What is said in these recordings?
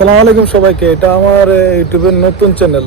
আসসালামু আলাইকুম সবাইকে। এটা আমার ইউটিউবের নতুন চ্যানেল।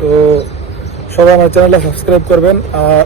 তো সবাই আমার চ্যানেলটা সাবস্ক্রাইব করবেন। আর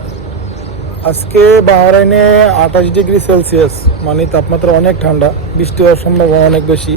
আজকে বাহরাইনে 28 ডিগ্রি সেলসিয়াস, মানে তাপমাত্রা অনেক ঠান্ডা, বৃষ্টি হওয়ার সম্ভাবনা অনেক বেশি।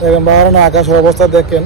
দেখেন বাহরাইনে আকাশের অবস্থা দেখেন।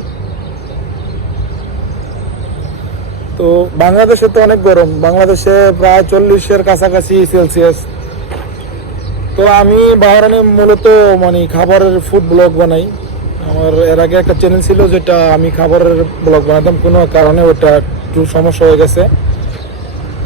তো বাংলাদেশে তো অনেক গরম, বাংলাদেশে প্রায় 40-এর কাছাকাছি সেলসিয়াস। তো আমি বাহরাইনে মূলত মানে খাবারের ফুড ব্লগ বানাই। আমার এর আগে একটা চ্যানেল ছিল যেটা আমি খাবারের ব্লগ বানাতাম, কোনো কারণে ওটা একটু সমস্যা হয়ে গেছে।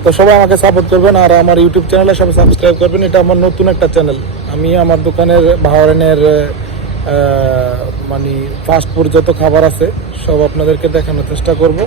তো সবাই আমাকে সাপোর্ট করবেন আর আমার ইউটিউব চ্যানেলে সবাই সাবস্ক্রাইব করবেন। এটা আমার নতুন একটা চ্যানেল। আমি আমার দোকানের বাহরাইনের মানে ফাস্ট ফুড যত খাবার আছে সব আপনাদেরকে দেখানোর চেষ্টা করব।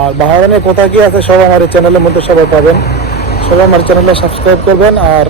আর বাহরাইনে কোথায় কি আছে সব আমার এই চ্যানেলের মধ্যে সবাই পাবেন। সবাই আমার চ্যানেলে সাবস্ক্রাইব করবেন আর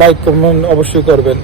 লাইক কমেন্ট অবশ্যই করবেন।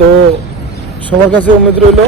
তো সবার কাছে অনুরোধ রইল।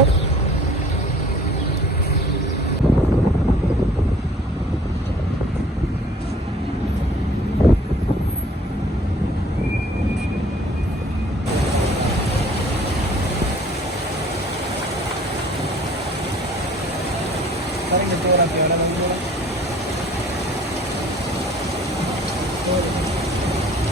Ahora